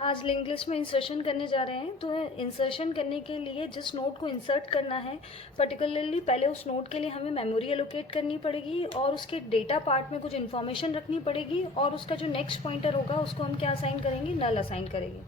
आज link list में insertion करने जा रहे हैं। तो इंसर्शन करने के लिए जिस नोड को इंसर्ट करना है, पर्टिकुलरली पहले उस नोड के लिए हमें मेमोरी एलोकेट करनी पड़ेगी और उसके डेटा पार्ट में कुछ इन्फॉर्मेशन रखनी पड़ेगी और उसका जो नेक्स्ट पॉइंटर होगा उसको हम क्या असाइन करेंगे, नल असाइन करेंगे।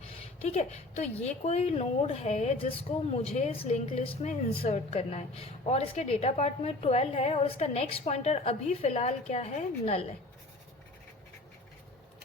ठीक है, तो ये कोई नोड है जिसको मुझे इस लिंक लिस्ट में इंसर्ट करना है और इसके डेटा पार्ट में 12 है और इसका नेक्स्ट पॉइंटर अभी फ़िलहाल क्या है, नल है।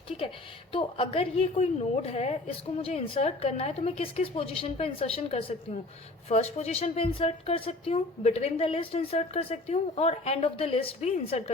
ठीक है, तो अगर ये कोई नोड है, इसको मुझे इंसर्ट करना है, तो मैं किस किस पोजीशन पर इंसर्शन कर सकती हूँ? फर्स्ट पोजीशन पे इंसर्ट कर सकती हूँ, बिटवीन द लिस्ट इंसर्ट कर सकती हूँ और एंड ऑफ द लिस्ट भी इंसर्ट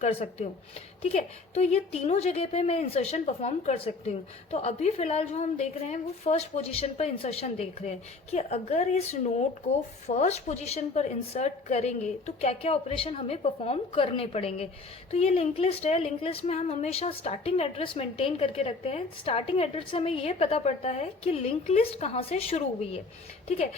कर सकती हूँ। ठीक है, तो ये तीनों जगह पे मैं इंसर्शन परफॉर्म कर सकती हूँ। तो अभी फिलहाल जो हम देख रहे हैं वो फर्स्ट पोजीशन पर इंसर्शन देख रहे हैं कि अगर इस नोड को फर्स्ट पोजीशन पर इंसर्ट करेंगे तो क्या क्या ऑपरेशन हमें परफॉर्म करने पड़ेंगे। तो ये लिंक लिस्ट है। लिंक लिस्ट में हम हमेशा स्टार्टिंग एड्रेस मेंटेन करके रखते हैं। स्टार्टिंग एड्रेस से हमें ये पता पड़ता है कि लिंक लिस्ट कहाँ से शुरू हुई है। ठीक है,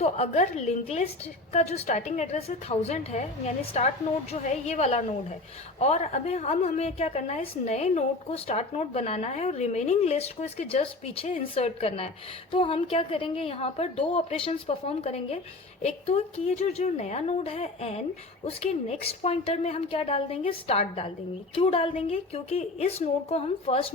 तो अगर लिंक लिस्ट का जो स्टार्टिंग एड्रेस है 1000 है, यानी स्टार्ट नोड जो है ये वाला नोड है, और अभी हमें क्या करना है, इस नए नोड को स्टार्ट नोड बनाना है और रिमेनिंग लिस्ट को इसके जस्ट पीछे इंसर्ट करना है। तो हम क्या करेंगे, यहाँ पर दो ऑपरेशंस परफॉर्म करेंगे। एक तो कि ये जो नया नोड है एन, उसके नेक्स्ट पॉइंटर में हम क्या डाल देंगे, स्टार्ट डाल देंगे। क्यों डाल देंगे, क्योंकि इस नोड को हम फर्स्ट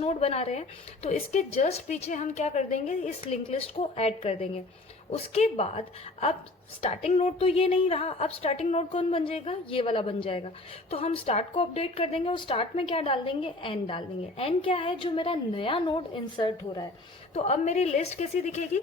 नोड बना रहे हैं, तो इसके जस्ट पीछे हम क्या कर देंगे, इस लिंक लिस्ट को ऐड कर देंगे। उसके बाद अब स्टार्टिंग नोड तो ये नहीं रहा, अब स्टार्टिंग नोड कौन बन जाएगा, ये वाला बन जाएगा। तो हम स्टार्ट को अपडेट कर देंगे और स्टार्ट में क्या डाल देंगे, एन डाल देंगे। एन क्या है, जो मेरा नया नोड इंसर्ट हो रहा है। तो अब मेरी लिस्ट कैसी दिखेगी,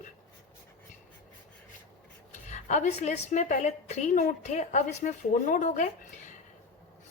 अब इस लिस्ट में पहले 3 नोड थे, अब इसमें 4 नोड हो गए।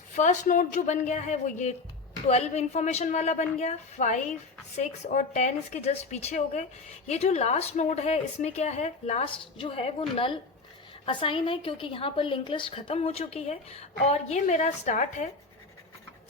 फर्स्ट नोड जो बन गया है वो ये 12 इंफॉर्मेशन वाला बन गया, 5, 6 और 10 इसके जस्ट पीछे हो गए। ये जो लास्ट नोड है इसमें क्या है, लास्ट जो है वो नल असाइन है क्योंकि यहाँ पर लिंक लिस्ट खत्म हो चुकी है। और ये मेरा स्टार्ट है।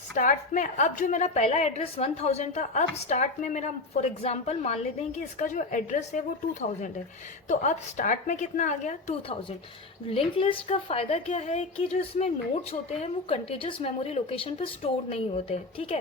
स्टार्ट में अब जो मेरा पहला एड्रेस 1000 था, अब स्टार्ट में मेरा फॉर एग्जांपल मान लेते हैं कि इसका जो एड्रेस है वो 2000 है, तो अब स्टार्ट में कितना आ गया, 2000। लिंक लिस्ट का फायदा क्या है कि जो इसमें नोड्स होते हैं वो कंटिन्यूअस मेमोरी लोकेशन पे स्टोर नहीं होते हैं। ठीक है,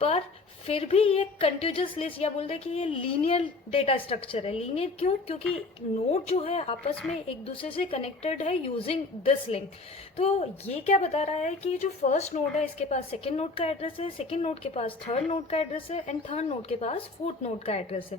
पर फिर भी ये कंटिन्यूअस लिस्ट या बोलते हैं कि ये लीनियर डेटा स्ट्रक्चर है। लीनियर क्यों, क्योंकि नोड जो है आपस में एक दूसरे से कनेक्टेड है यूजिंग दिस लिंक। तो ये क्या बता रहा है कि जो फर्स्ट नोड है इसके पास सेकेंड नोड का एड्रेस है, सेकेंड नोड के पास थर्ड नोड का एड्रेस है एंड थर्ड नोड के पास फोर्थ नोड का एड्रेस है।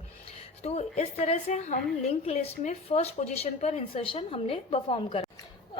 तो इस तरह से हम लिंक लिस्ट में फर्स्ट पोजीशन पर इंसर्शन हमने परफॉर्म करा।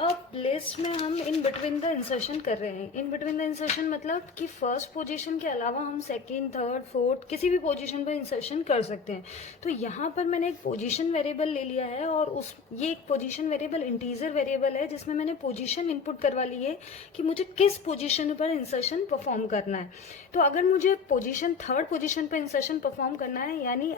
अब लिस्ट में हम इन बिटवीन द इंसर्शन कर रहे हैं। इन बिटवीन द इंसर्शन मतलब कि फर्स्ट पोजीशन के अलावा हम सेकंड, थर्ड, फोर्थ किसी भी पोजीशन पर इंसर्शन कर सकते हैं। तो यहाँ पर मैंने एक पोजीशन वेरिएबल ले लिया है और ये एक पोजीशन वेरिएबल इंटीजर वेरिएबल है जिसमें मैंने पोजीशन इनपुट करवा ली है कि मुझे किस पोजीशन पर इंसर्शन परफॉर्म करना है। तो अगर मुझे पोजीशन थर्ड पोजीशन पर इंसर्शन परफॉर्म करना है, यानी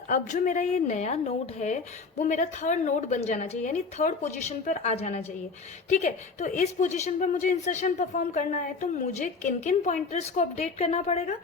अब जो मेरा ये नया नोड है वो मेरा थर्ड नोड बन जाना चाहिए, यानी थर्ड पोजीशन पर आ जाना चाहिए। ठीक है, तो इस पोजीशन पर मुझे इंसर्शन परफॉर्म करना है, तो मुझे किन किन पॉइंटर्स को अपडेट करना पड़ेगा,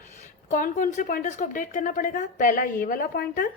कौन कौन से पॉइंटर्स को अपडेट करना पड़ेगा, पहला ये वाला पॉइंटर,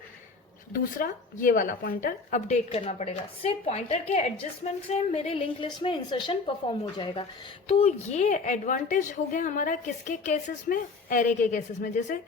दूसरा ये वाला पॉइंटर अपडेट करना पड़ेगा। सिर्फ पॉइंटर के एडजस्टमेंट से मेरे लिंक लिस्ट में इंसर्शन परफॉर्म हो जाएगा। तो ये एडवांटेज हो गया हमारा किसके केसेस में, एरे के केसेस में। जैसे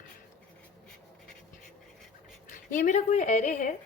ये मेरा कोई एरे है,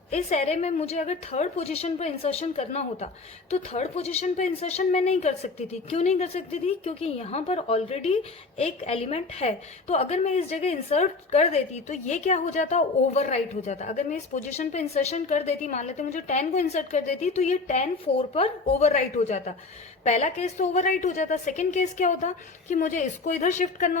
इस एरे में मुझे अगर थर्ड पोजीशन पर इंसर्शन करना होता तो थर्ड पोजीशन पर इंसर्शन मैं नहीं कर सकती थी। क्यों नहीं कर सकती थी, क्योंकि यहाँ पर ऑलरेडी एक एलिमेंट है। तो अगर मैं इस जगह इंसर्ट कर देती तो ये क्या हो जाता, ओवरराइट हो जाता। अगर मैं इस पोजीशन पे इंसर्शन कर देती, मान लेते मुझे 10 को इंसर्ट कर देती, तो ये 10 4 पर ओवरराइट हो जाता। पहला केस तो ओवरराइट हो जाता। सेकंड केस क्या होता कि मुझे इसको इधर शिफ्ट करना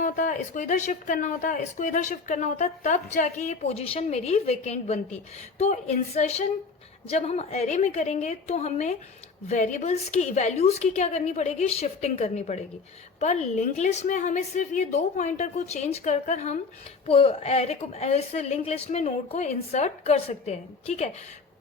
होता, इसको इधर शिफ्ट करना होता, इसको इधर शिफ्ट करना होता, तब जाके ये पोजीशन मेरी वेकेंट बनती। तो इंसर्शन जब हम एरे में करेंगे तो हमें वेरिएबल्स की वैल्यूज की क्या करनी पड़ेगी, शिफ्टिंग करनी पड़ेगी। पर लिंक लिस्ट में हमें सिर्फ ये 2 पॉइंटर को चेंज कर कर हम एरे को, इस लिंक लिस्ट में नोड को इंसर्ट कर सकते हैं। ठीक है,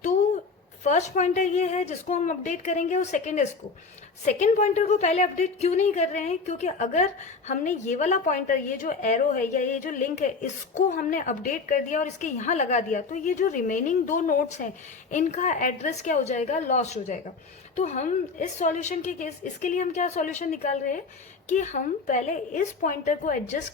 तो फर्स्ट पॉइंटर ये है जिसको हम अपडेट करेंगे और सेकंड इसको। सेकंड पॉइंटर को पहले अपडेट क्यों नहीं कर रहे हैं, क्योंकि अगर हमने ये वाला पॉइंटर, ये जो एरो है या ये जो लिंक है, इसको हमने अपडेट कर दिया और इसके यहाँ लगा दिया, तो ये जो रिमेनिंग 2 नोड्स हैं इनका एड्रेस क्या हो जाएगा, लॉस्ट हो जाएगा। तो हम इस सॉल्यूशन के केस, इसके लिए हम क्या सॉल्यूशन निकाल रहे हैं कि हम पहले इस पॉइंटर को एडजस्ट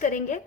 करेंगे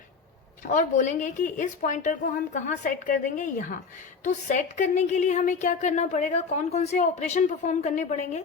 और बोलेंगे कि इस पॉइंटर को हम कहाँ सेट कर देंगे, यहाँ। तो सेट करने के लिए हमें क्या करना पड़ेगा, कौन कौन से ऑपरेशन परफॉर्म करने पड़ेंगे।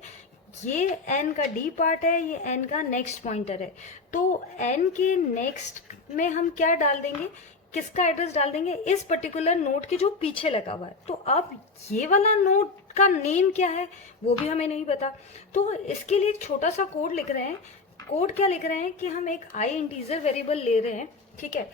ये n का d पार्ट है, ये n का नेक्स्ट पॉइंटर है, तो n के नेक्स्ट में हम क्या डाल देंगे, किसका एड्रेस डाल देंगे, इस पर्टिकुलर नोड के जो पीछे लगा हुआ है। तो अब ये वाला नोड का नेम क्या है वो भी हमें नहीं पता, तो इसके लिए एक छोटा सा कोड लिख रहे हैं। कोड क्या लिख रहे हैं कि हम एक i इंटीजर वेरिएबल ले रहे हैं, ठीक है,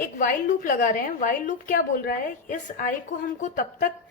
एक वाइल लूप लगा रहे हैं। वाइल लूप क्या बोल रहा है, इस i को हमको तब तक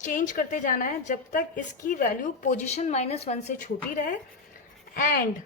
चेंज करते जाना है जब तक इसकी वैल्यू पोजीशन -1 से छोटी रहे, एंड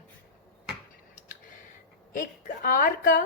एक r का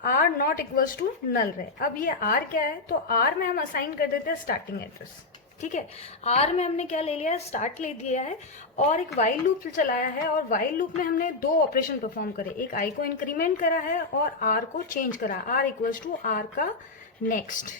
r not equals to null रहे। अब ये r क्या है, तो r में हम असाइन कर देते हैं स्टार्टिंग एड्रेस, ठीक है। r में हमने क्या ले लिया है, स्टार्ट ले दिया है, और एक वाइल लूप चलाया है, और वाइल लूप में हमने 2 ऑपरेशन परफॉर्म करे, एक i को इंक्रीमेंट करा है और r को चेंज करा, r इक्वल्स टू r का नेक्स्ट,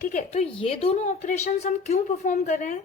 ठीक है। तो ये दोनों ऑपरेशंस हम क्यों परफॉर्म कर रहे हैं,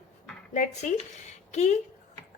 लेट्स सी कि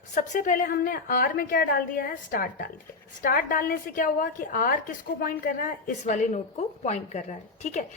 सबसे पहले हमने r में क्या डाल दिया है, स्टार्ट डाल दिया। स्टार्ट डालने से क्या हुआ कि r किसको पॉइंट कर रहा है, इस वाले नोड को पॉइंट कर रहा है, ठीक है।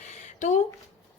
तो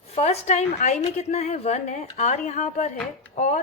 फर्स्ट टाइम i में कितना है, 1 है, r यहाँ पर है, और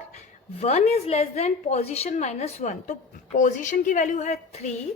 1 इज लेस देन पोजीशन -1, तो पोजीशन की वैल्यू है 3,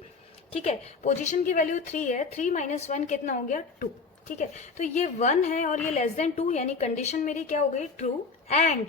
ठीक है, पोजीशन की वैल्यू 3 है, 3 - 1 कितना हो गया, 2, ठीक है। तो ये 1 है और ये लेस देन 2, यानी कंडीशन मेरी क्या हो गई, true, and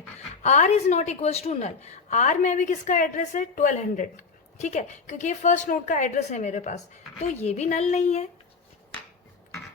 r is not equals to null. r में अभी किसका एड्रेस है, 1200, ठीक है, क्योंकि ये फर्स्ट नोड का एड्रेस है मेरे पास, तो ये भी नल नहीं है।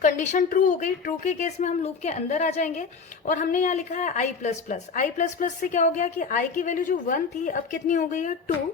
कंडीशन ट्रू हो गई। ट्रू के केस में हम लूप के अंदर आ जाएंगे और हमने यहाँ लिखा है i plus plus. I plus plus से क्या हो गया कि i की वैल्यू जो 1 थी अब कितनी हो गई है, 2,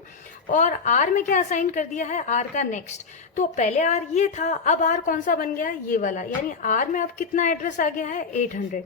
और r में क्या असाइन कर दिया है, r का नेक्स्ट। तो पहले r ये था, अब r कौन सा बन गया, ये वाला, यानी r में अब कितना एड्रेस आ गया है, 800।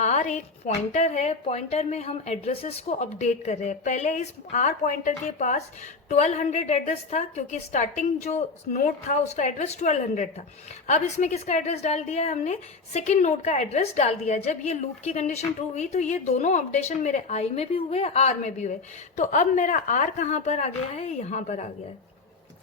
r एक पॉइंटर है, पॉइंटर में हम एड्रेसेस को अपडेट कर रहे हैं। पहले इस r पॉइंटर के पास 1200 एड्रेस था, क्योंकि स्टार्टिंग जो नोड था उसका एड्रेस 1200 था। अब इसमें किसका एड्रेस डाल दिया है हमने, सेकंड नोड का एड्रेस डाल दिया। जब ये लूप की कंडीशन ट्रू हुई तो ये दोनों अपडेशन मेरे i में भी हुए, r में भी हुए। तो अब मेरा r कहाँ पर आ गया है, यहाँ पर आ गया है,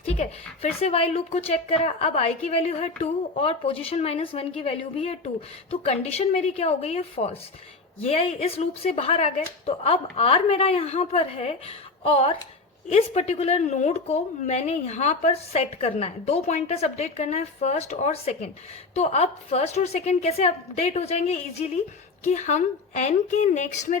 ठीक है। फिर से वाइल लूप को चेक करा, अब i की वैल्यू है 2 और पोजीशन -1 की वैल्यू भी है 2, तो कंडीशन मेरी क्या हो गई है, फॉल्स। ये इस लूप से बाहर आ गए, तो अब r मेरा यहाँ पर है और इस पर्टिकुलर नोड को मैंने यहाँ पर सेट करना है। 2 पॉइंटर्स अपडेट करना है, फर्स्ट और सेकंड। तो अब फर्स्ट और सेकंड कैसे अपडेट हो जाएंगे इजीली, कि हम n के नेक्स्ट में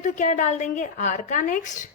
तो क्या डाल देंगे, r का नेक्स्ट,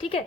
ठीक है।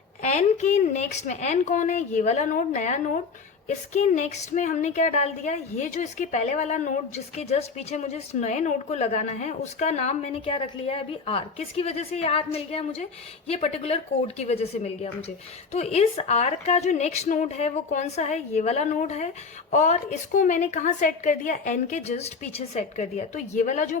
n के नेक्स्ट में, n कौन है, ये वाला नोड, नया नोड, इसके नेक्स्ट में हमने क्या डाल दिया, ये जो इसके पहले वाला नोड जिसके जस्ट पीछे मुझे इस नए नोड को लगाना है, उसका नाम मैंने क्या रख लिया है अभी, r। किसकी वजह से ये r मिल गया मुझे, ये पर्टिकुलर कोड की वजह से मिल गया मुझे। तो इस r का जो नेक्स्ट नोड है वो कौन सा है, ये वाला नोड है, और इसको मैंने कहाँ सेट कर दिया, n के जस्ट पीछे सेट कर दिया। तो ये वाला जो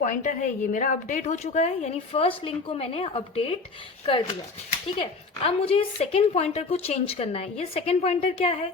पॉइंटर है ये मेरा अपडेट हो चुका है, यानी फर्स्ट लिंक को मैंने अपडेट कर दिया, ठीक है। अब मुझे सेकेंड पॉइंटर को चेंज करना है। ये सेकेंड पॉइंटर क्या है,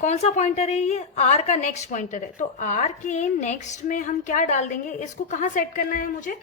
कौन सा पॉइंटर है, ये r का नेक्स्ट पॉइंटर है। तो r के नेक्स्ट में हम क्या डाल देंगे, इसको कहाँ सेट करना है मुझे,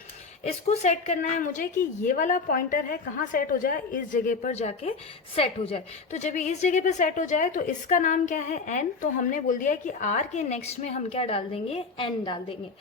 इसको सेट करना है मुझे कि ये वाला पॉइंटर है कहाँ सेट हो जाए, इस जगह पर जाके सेट हो जाए। तो जब ये इस जगह पर सेट हो जाए तो इसका नाम क्या है, n। तो हमने बोल दिया कि r के नेक्स्ट में हम क्या डाल देंगे, n डाल देंगे।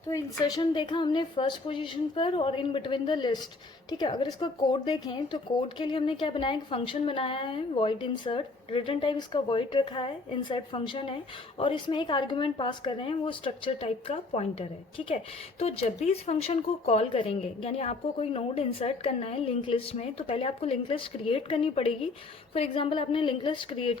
तो इंसर्शन देखा हमने फर्स्ट पोजीशन पर और इन बिटवीन द लिस्ट, ठीक है। अगर इसका कोड देखें तो कोड के लिए हमने क्या बनाया, एक फंक्शन बनाया है वॉइड इंसर्ट, रिटर्न टाइप इसका वॉइड रखा है, इंसर्ट फंक्शन है, और इसमें एक आर्गुमेंट पास कर रहे हैं, वो स्ट्रक्चर टाइप का पॉइंटर है, ठीक है। तो जब भी इस फंक्शन को कॉल करेंगे, यानी आपको कोई नोड इंसर्ट करना है लिंक लिस्ट में, तो पहले आपको लिंक लिस्ट क्रिएट करनी पड़ेगी। फॉर एग्जाम्पल आपने लिंक लिस्ट क्रिएट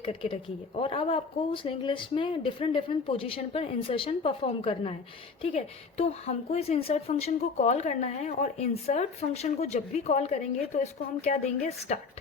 करके रखी है और अब आपको उस लिंक लिस्ट में डिफरेंट पोजीशन पर इंसर्शन परफॉर्म करना है, ठीक है। तो हमको इस इंसर्ट फंक्शन को कॉल करना है, और इंसर्ट फंक्शन को जब भी कॉल करेंगे तो इसको हम क्या देंगे, स्टार्ट।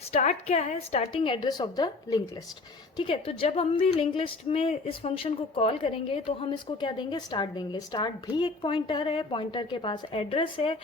स्टार्ट क्या है, starting address of the link list. ठीक है, तो जब हम भी लिंक लिस्ट में इस फंक्शन को कॉल करेंगे तो हम इसको क्या देंगे, स्टार्ट देंगे। स्टार्ट भी एक पॉइंटर है, पॉइंटर के पास एड्रेस है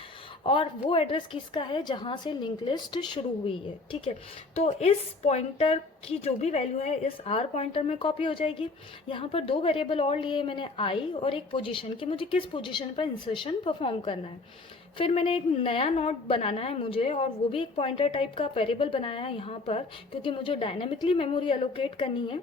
और वो एड्रेस किसका है, जहाँ से लिंक लिस्ट शुरू हुई है। ठीक है, तो इस पॉइंटर की जो भी वैल्यू है इस आर पॉइंटर में कॉपी हो जाएगी। यहाँ पर दो वेरिएबल और लिए मैंने, आई और एक पोजीशन, कि मुझे किस पोजीशन पर इंसर्शन परफॉर्म करना है। फिर मैंने एक नया नोड बनाना है मुझे, और वो भी एक पॉइंटर टाइप का वेरिएबल बनाया है यहाँ पर, क्योंकि मुझे डायनेमिकली मेमोरी एलोकेट करनी है।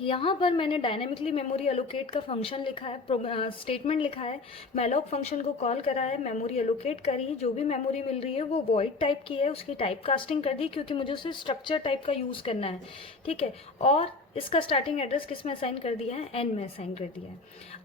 यहाँ पर मैंने डायनेमिकली मेमोरी एलोकेट का फंक्शन लिखा है, स्टेटमेंट लिखा है, मैलॉक फंक्शन को कॉल करा है, मेमोरी एलोकेट करी, जो भी मेमोरी मिल रही है वो वॉइड टाइप की है, उसकी टाइप कास्टिंग कर दी क्योंकि मुझे उसे स्ट्रक्चर टाइप का यूज़ करना है। ठीक है, और इसका स्टार्टिंग एड्रेस किस में असाइन कर दिया है, एन में असाइन कर दिया है।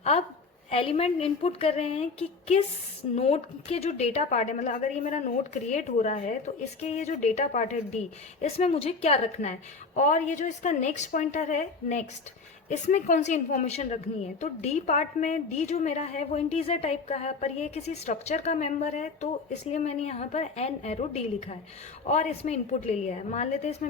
अब एलिमेंट इनपुट कर रहे हैं कि किस नोड के जो डेटा पार्ट है, मतलब अगर ये मेरा नोड क्रिएट हो रहा है तो इसके ये जो डेटा पार्ट है डी, इसमें मुझे क्या रखना है, और ये जो इसका नेक्स्ट पॉइंटर है नेक्स्ट, इसमें कौन सी इन्फॉर्मेशन रखनी है। तो डी पार्ट में डी जो मेरा है वो इंटीजर टाइप का है, पर ये किसी स्ट्रक्चर का मेंबर है, तो इसलिए मैंने यहाँ पर एन एरो डी लिखा है और इसमें इनपुट ले लिया है। मान लेते हैं इसमें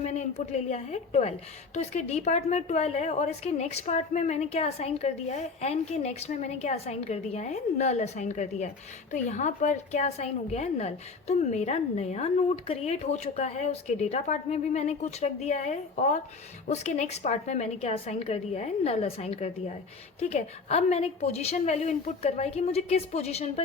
मैंने इनपुट ले लिया है 12, तो इसके डी पार्ट में 12 है और इसके नेक्स्ट पार्ट में मैंने क्या असाइन कर दिया है, एन के नेक्स्ट में मैंने क्या असाइन कर दिया है, नल असाइन कर दिया है। तो यहाँ पर क्या असाइन हो गया है, नल। तो मेरा नया नोड क्रिएट हो चुका है, उसके डेटा पार्ट में भी मैंने कुछ रख दिया है और उसके नेक्स्ट पार्ट में मैंने क्या असाइन कर दिया है, नल असाइन कर दिया है। ठीक है, अब मैंने एक पोजीशन वैल्यू इनपुट करवाई कि मुझे किस पोजीशन पर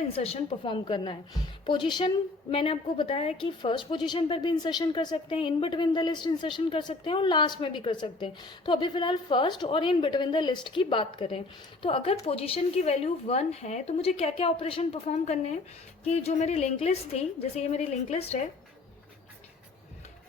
इंसर्शन परफॉर्म करना है। पोजीशन मैंने आपको बताया कि फर्स्ट पोजीशन पर भी इंसर्शन कर सकते हैं, इन बिटवीन द लिस्ट इंसर्शन कर सकते हैं और लास्ट में भी कर सकते हैं। तो अभी फिलहाल फर्स्ट और इन बिटवीन द लिस्ट की बात करें तो अगर पोजीशन की वैल्यू 1 है तो मुझे क्या क्या ऑपरेशन परफॉर्म करने हैं कि जो मेरी लिंक लिस्ट थी, जैसे ये मेरी लिंक लिस्ट है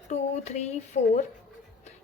2 3 4,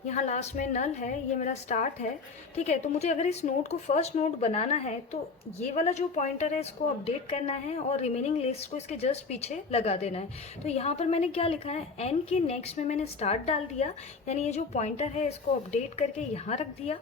यहाँ लास्ट में नल है, ये मेरा स्टार्ट है। ठीक है, तो मुझे अगर इस नोड को फर्स्ट नोड बनाना है तो ये वाला जो पॉइंटर है इसको अपडेट करना है और रिमेनिंग लिस्ट को इसके जस्ट पीछे लगा देना है। तो यहाँ पर मैंने क्या लिखा है, एन के नेक्स्ट में मैंने स्टार्ट डाल दिया, यानी ये जो पॉइंटर है इसको अपडेट करके यहाँ रख दिया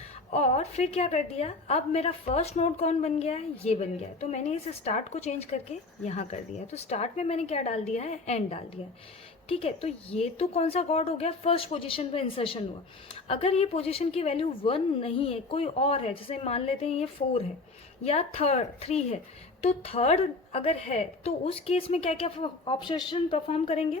और फिर क्या कर दिया, अब मेरा फर्स्ट नोड कौन बन गया है, ये बन गया है। तो मैंने इस स्टार्ट को चेंज करके यहाँ कर दिया, तो स्टार्ट में मैंने क्या डाल दिया है, एन डाल दिया है। ठीक है, तो ये तो कौन सा कॉर्ड हो गया, फर्स्ट पोजीशन पे इंसर्शन हुआ। अगर ये पोजीशन की वैल्यू 1 नहीं है, कोई और है, जैसे मान लेते हैं ये 4 है या 3 है, तो थर्ड अगर है तो उस केस में क्या क्या ऑपरेशन परफॉर्म करेंगे।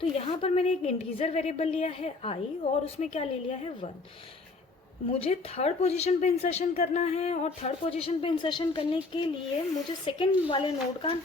तो यहाँ पर मैंने एक इंटीजर वेरिएबल लिया है आई और उसमें क्या ले लिया है 1। मुझे थर्ड पोजीशन पे इंसर्शन करना है और थर्ड पोजीशन पे इंसर्शन करने के लिए मुझे सेकंड वाले नोड का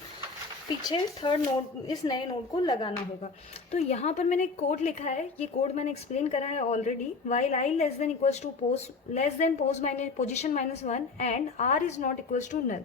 पीछे थर्ड नोड, इस नए नोड को लगाना होगा। तो यहाँ पर मैंने कोड लिखा है, ये कोड मैंने एक्सप्लेन करा है already. While I less than equals to less than position -1 and R is not equals to null.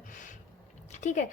ठीक है,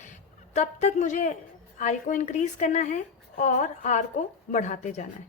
तब तक मुझे आई को इंक्रीज करना है और आर को बढ़ाते जाना है।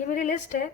ये मेरी लिस्ट है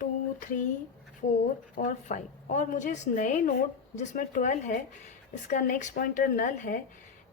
2 3 4 और 5, और मुझे इस नए नोड जिसमें 12 है, इसका नेक्स्ट पॉइंटर नल है,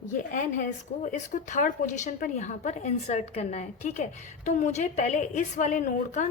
ये एन है, इसको थर्ड पोजीशन पर यहाँ पर इंसर्ट करना है। ठीक है, तो मुझे पहले इस वाले नोड का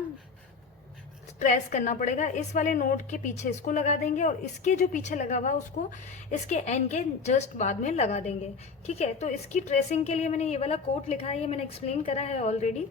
ट्रेस करना पड़ेगा, इस वाले नोड के पीछे इसको लगा देंगे और इसके जो पीछे लगा हुआ उसको इसके एन के जस्ट बाद में लगा देंगे। ठीक है, तो इसकी ट्रेसिंग के लिए मैंने ये वाला कोड लिखा है, ये मैंने एक्सप्लेन करा है ऑलरेडी।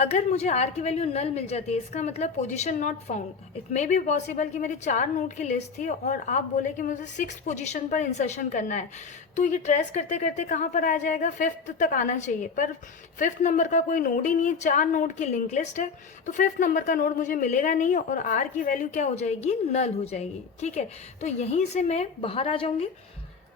अगर मुझे आर की वैल्यू नल मिल जाती है, इसका मतलब position not found. It may be possible कि मेरी 4 नोड की लिस्ट थी और आप बोले कि मुझे 6th पोजीशन पर इंसर्शन करना है, तो ये ट्रेस करते करते कहाँ पर आ जाएगा, 5th तक आना चाहिए, पर 5th नंबर का कोई नोड ही नहीं है। 4 नोड की लिंक लिस्ट है, तो 5th नंबर का नोड मुझे मिलेगा नहीं और आर की वैल्यू क्या हो जाएगी, नल हो जाएगी। ठीक है, तो यहीं से मैं बाहर आ जाऊंगी।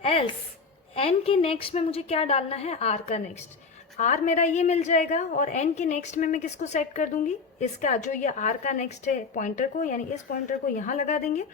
एल्स एन के नेक्स्ट में मुझे क्या डालना है, आर का नेक्स्ट, आर मेरा ये मिल जाएगा और एन के नेक्स्ट में मैं किसको सेट कर दूंगी, इसका जो ये आर का नेक्स्ट है पॉइंटर को, यानी इस पॉइंटर को यहाँ लगा देंगे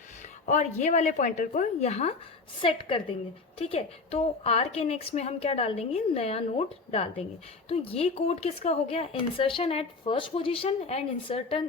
और ये वाले पॉइंटर को यहाँ सेट कर देंगे। ठीक है, तो आर के नेक्स्ट में हम क्या डाल देंगे, नया नोड डाल देंगे। तो ये कोड किसका हो गया, insertion at first position and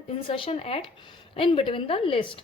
insertion at in between the list.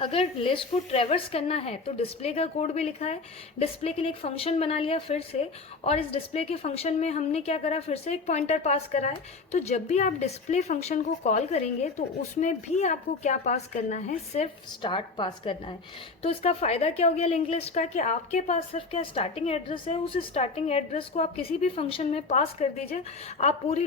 अगर लिस्ट को ट्रेवर्स करना है तो डिस्प्ले का कोड भी लिखा है, डिस्प्ले के लिए एक फंक्शन बना लिया फिर से, और इस डिस्प्ले के फंक्शन में हमने क्या करा, फिर से एक पॉइंटर पास करा है। तो जब भी आप डिस्प्ले फंक्शन को कॉल करेंगे तो उसमें भी आपको क्या पास करना है, सिर्फ स्टार्ट पास करना है। तो इसका फ़ायदा क्या हो गया लिंक लिस्ट का, कि आपके पास सिर्फ क्या स्टार्टिंग एड्रेस है, उस स्टार्टिंग एड्रेस को आप किसी भी फंक्शन में पास कर दीजिए, आप पूरी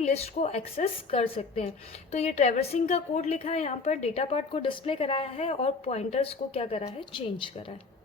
लिस्ट को एक्सेस कर सकते हैं। तो ये ट्रेवर्सिंग का कोड लिखा है यहाँ पर, डेटा पार्ट को डिस्प्ले कराया है और पॉइंटर्स को क्या करा है, चेंज करा है।